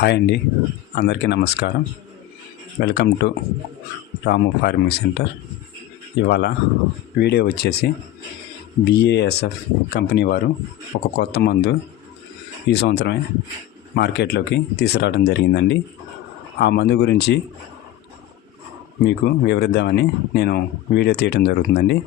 Hi అండి, అందరికీ నమస్కారం. Welcome to Ramu farming centre. ఇవాళ వీడియో వచ్చేసి BASF కంపెనీ వారు ఒక కొత్త మందు ఈ సంవత్సరమే మార్కెట్లోకి తీసుకురావడం జరిగిందండి. ఆ మందు గురించి మీకు వివరిద్దామని నేను వీడియో తీయడం జరుగుతుందండి.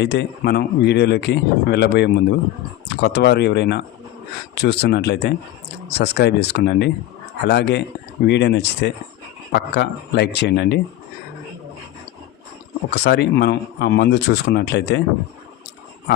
అయితే మనం వీడియోలోకి వెళ్ళబోయే ముందు కొత్తవారు ఎవరైనా చూస్తున్నట్లయితే సబ్స్క్రైబ్ చేసుకోండి. అలాగే వీడియో నచ్చితే పక్కా లైక్ చేయండి. ఒకసారి మనం ఆ మందు చూసుకున్నట్లయితే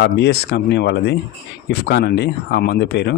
ఆ BASF కంపెనీ వాళ్ళది ఇఫ్కాన్ అండి ఆ మందు పేరు.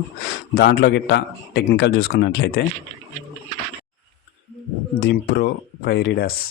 దాంట్లో గిట్ట టెక్నికల్ చూసుకున్నట్లయితే దింప్రోపైరిడాస్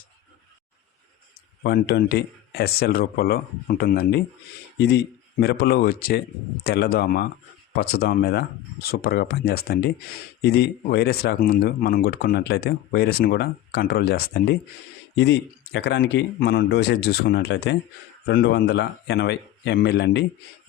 120 SL రూపంలో ఉంటుందండి. ఇది మిరపలో వచ్చే తెల్లదోమ, పచ్చదోమ మీద సూపర్గా పనిచేస్తుంది. ఇది వైరస్ రాకముందు మనం కొట్టుకున్నట్లయితే వైరస్ని కూడా కంట్రోల్ చేస్తుంది. ఇది ఎకరానికి మనం డోసేజ్ చూసుకున్నట్లయితే 280 ml అండి.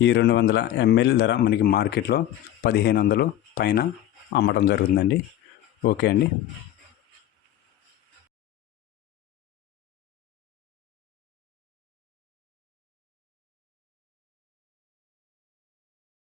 ఈ 200 ml ధర మనకి మార్కెట్లో 1500 పైన అమ్మటం జరుగుతుందండి. ఓకే అండి.